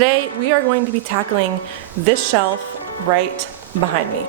Today we are going to be tackling this shelf right behind me.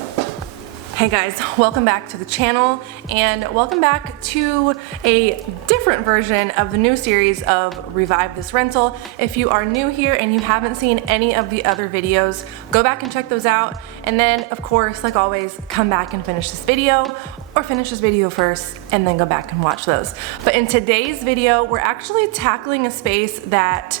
Hey guys, welcome back to the channel and welcome back to a different version of the new series of Revive This Rental. If you are new here and you haven't seen any of the other videos, go back and check those out, and then of course, like always, come back and finish this video, or finish this video first and then go back and watch those. But in today's video, we're actually tackling a space that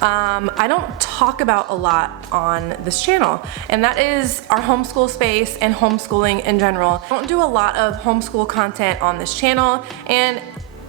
I don't talk about a lot on this channel, and that is our homeschool space and homeschooling in general. I don't do a lot of homeschool content on this channel, and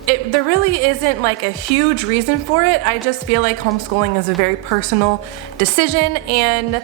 there really isn't like a huge reason for it. I just feel like homeschooling is a very personal decision, and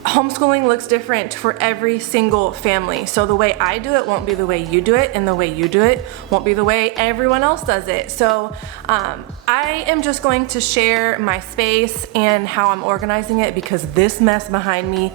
homeschooling looks different for every single family. So the way I do it won't be the way you do it, and the way you do it won't be the way everyone else does it. So I am just going to share my space and how I'm organizing it, because this mess behind me,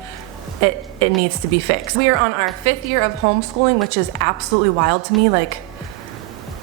it needs to be fixed. We are on our 5th year of homeschooling, which is absolutely wild to me. Like,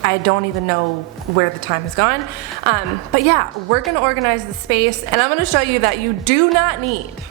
I don't even know where the time has gone. But yeah, we're gonna organize the space, and I'm gonna show you that you do not need,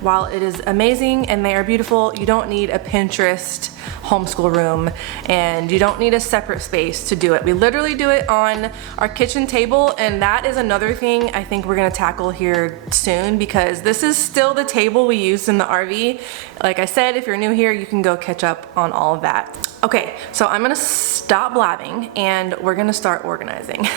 while it is amazing and they are beautiful, you don't need a Pinterest homeschool room, and you don't need a separate space to do it. We literally do it on our kitchen table, and that is another thing I think we're gonna tackle here soon, because this is still the table we used in the RV. Like I said, if you're new here, you can go catch up on all of that. Okay, so I'm gonna stop blabbing and we're gonna start organizing.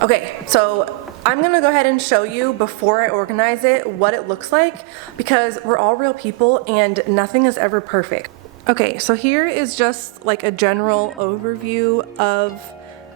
Okay, so I'm gonna go ahead and show you before I organize it what it looks like, because we're all real people and nothing is ever perfect. Okay, so here is just like a general overview of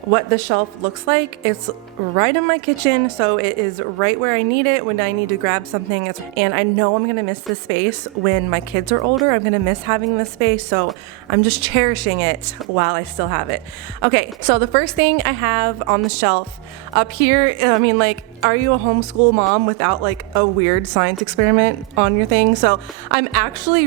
what the shelf looks like. It's right in my kitchen, so it is right where I need it when I need to grab something. And I know I'm gonna miss this space when my kids are older. I'm gonna miss having this space, so I'm just cherishing it while I still have it. Okay, so the first thing I have on the shelf up here, I mean, like, are you a homeschool mom without like a weird science experiment on your thing? So I'm actually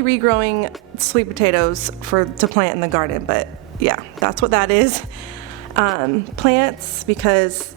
regrowing sweet potatoes to plant in the garden, but yeah, that's what that is. Plants, because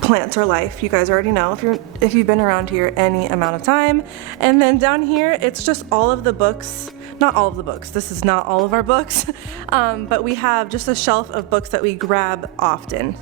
plants are life. You guys already know if you've been around here any amount of time. And then down here, it's just all of the books. Not all of the books. This is not all of our books, but we have just a shelf of books that we grab often.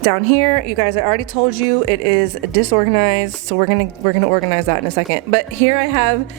Down here, you guys, I already told you it is disorganized, so we're gonna organize that in a second. But here I have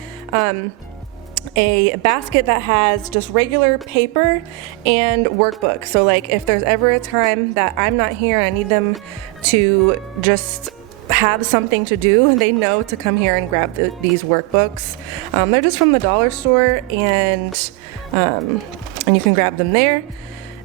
a basket that has just regular paper and workbooks. So like, if there's ever a time that I'm not here and I need them to just have something to do, they know to come here and grab these workbooks. They're just from the dollar store, and you can grab them there.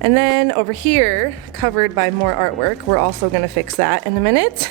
And then over here, covered by more artwork, we're also gonna fix that in a minute,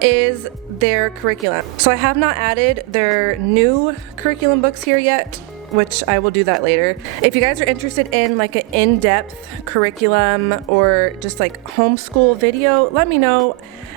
is their curriculum. So I have not added their new curriculum books here yet, which I will do that later. If you guys are interested in like an in-depth curriculum or just like homeschool video, let me know.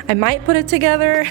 I might put it together,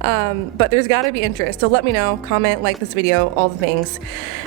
but there's gotta be interest. So let me know, comment, like this video, all the things,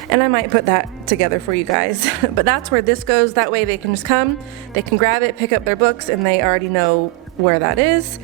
and I might put that together for you guys. But that's where this goes. That way they can just come, they can grab it, pick up their books, and they already know where that is.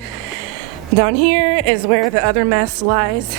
Down here is where the other mess lies.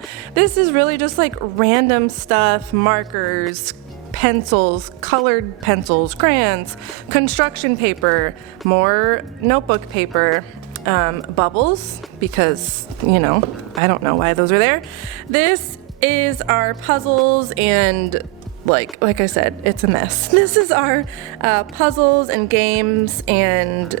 This is really just like random stuff, markers, pencils, colored pencils, crayons, construction paper, more notebook paper, bubbles, because, you know, I don't know why those are there. This is our puzzles, and like I said, it's a mess. This is our puzzles and games, and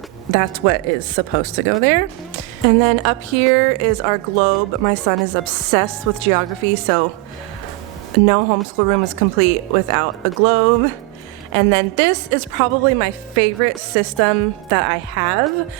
that's what is supposed to go there. And then up here is our globe. My son is obsessed with geography, so no homeschool room is complete without a globe. And then this is probably my favorite system that I have.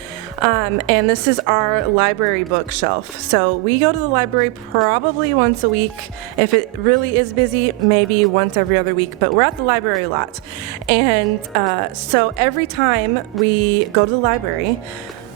And this is our library bookshelf. So we go to the library probably once a week. If it really is busy, maybe once every other week, but we're at the library a lot. And so every time we go to the library,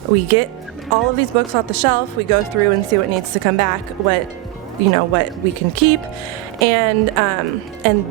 we get all of these books off the shelf. We go through and see what needs to come back, what we can keep, and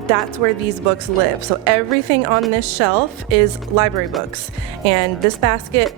that's where these books live. So everything on this shelf is library books, and this basket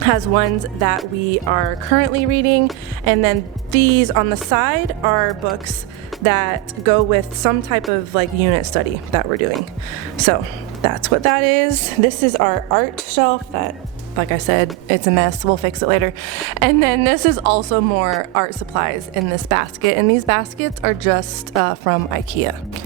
has ones that we are currently reading, and then these on the side are books that go with some type of like unit study that we're doing. So that's what that is. This is our art shelf that, like I said, it's a mess. We'll fix it later. And then this is also more art supplies in this basket, and these baskets are just from IKEA.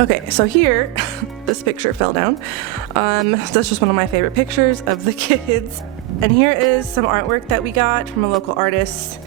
Okay, so here, this picture fell down. That's just one of my favorite pictures of the kids. And here is some artwork that we got from a local artist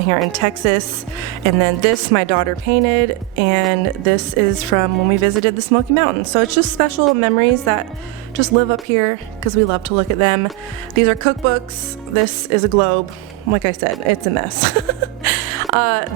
here in Texas. And then this my daughter painted, and this is from when we visited the Smoky Mountains. So it's just special memories that just live up here because we love to look at them. These are cookbooks. This is a globe. Like I said, it's a mess.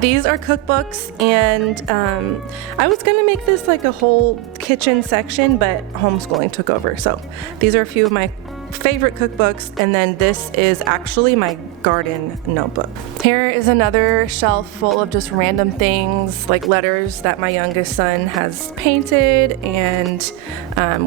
These are cookbooks, and I was gonna make this like a whole kitchen section, but homeschooling took over. So these are a few of my favorite cookbooks, and then this is actually my garden notebook. Here is another shelf full of just random things, like letters that my youngest son has painted, and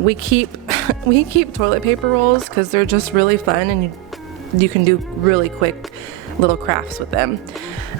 we keep toilet paper rolls because they're just really fun, and you can do really quick little crafts with them.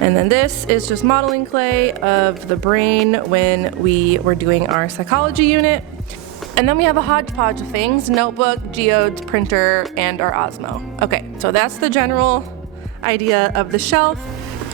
And then this is just modeling clay of the brain when we were doing our psychology unit. And then we have a hodgepodge of things: notebook, geodes, printer, and our Osmo. Okay, so that's the general idea of the shelf.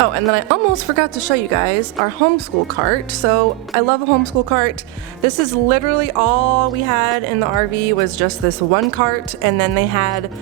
Oh, and then I almost forgot to show you guys our homeschool cart. So I love a homeschool cart. This is literally all we had in the RV, was just this one cart, and then they had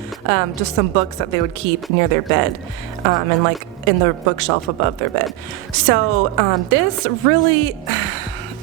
just some books that they would keep near their bed and like in the bookshelf above their bed. So this really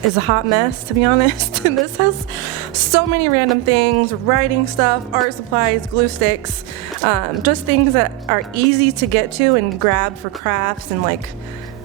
is a hot mess, to be honest. This has so many random things: writing stuff, art supplies, glue sticks, just things that are easy to get to and grab for crafts, and like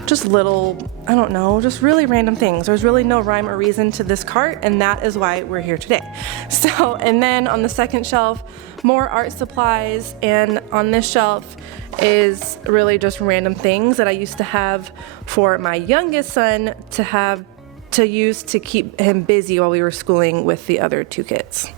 just little, I don't know, just really random things. There's really no rhyme or reason to this cart, and that is why we're here today. So, and then on the second shelf, more art supplies, and on this shelf is really just random things that I used to have for my youngest son to use to keep him busy while we were schooling with the other two kids.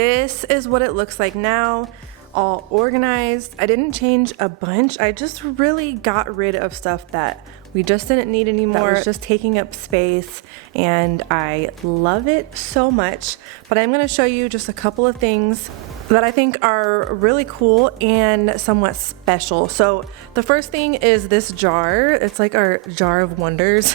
this is what it looks like now, all organized. I didn't change a bunch. I just really got rid of stuff that we just didn't need anymore. That was just taking up space, and I love it so much. But I'm gonna show you just a couple of things that I think are really cool and somewhat special. So the first thing is this jar. It's like our jar of wonders.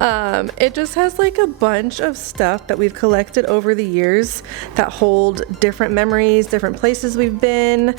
It just has like a bunch of stuff that we've collected over the years that hold different memories, different places we've been,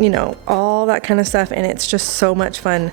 you know, all that kind of stuff. And it's just so much fun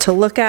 to look at.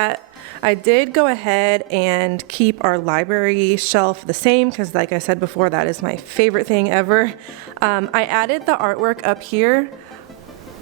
I did go ahead and keep our library shelf the same because, like I said before, that is my favorite thing ever. I added the artwork up here,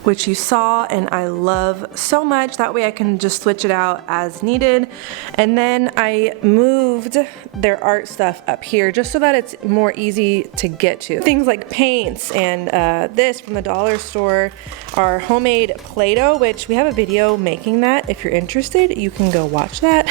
which you saw and I love so much. That way I can just switch it out as needed. And then I moved their art stuff up here just so that it's more easy to get to. Things like paints and this from the dollar store are homemade Play-Doh, which we have a video making that. If you're interested, you can go watch that.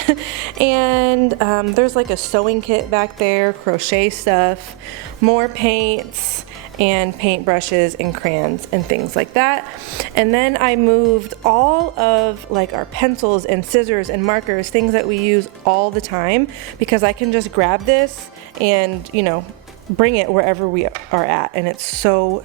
And there's like a sewing kit back there, crochet stuff, more paints, and paint brushes and crayons and things like that. And then I moved all of like our pencils and scissors and markers, things that we use all the time, because I can just grab this and, you know, bring it wherever we are at, and it's so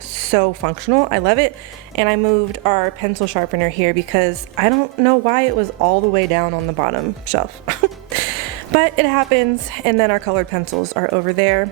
functional. I love it. And I moved our pencil sharpener here because I don't know why it was all the way down on the bottom shelf. But it happens. And then our colored pencils are over there.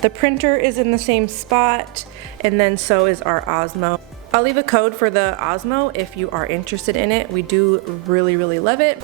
The printer is in the same spot, and then so is our Osmo. I'll leave a code for the Osmo if you are interested in it. We do really love it.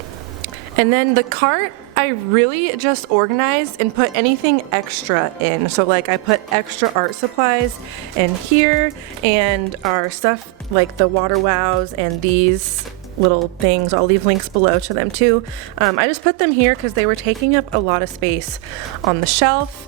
And then the cart, I really just organized and put anything extra in. So like I put extra art supplies in here, and our stuff like the water wows and these little things. I'll leave links below to them too. I just put them here because they were taking up a lot of space on the shelf.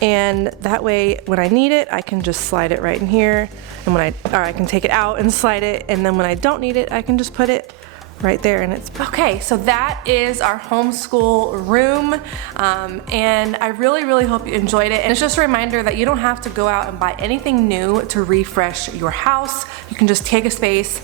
And that way when I need it, I can just slide it right in here. And I can take it out and slide it. And then when I don't need it, I can just put it right there, and it's okay. So that is our homeschool room, and I really hope you enjoyed it. And it's just a reminder that you don't have to go out and buy anything new to refresh your house. You can just take a space,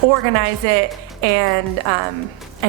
organize it, and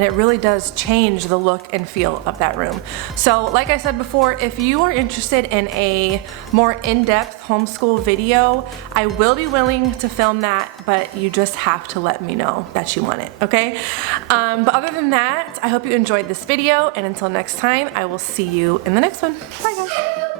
it really does change the look and feel of that room. So like I said before, if you are interested in a more in-depth homeschool video, I will be willing to film that, but you just have to let me know that you want it, okay? But other than that, I hope you enjoyed this video, and until next time, I will see you in the next one. Bye guys.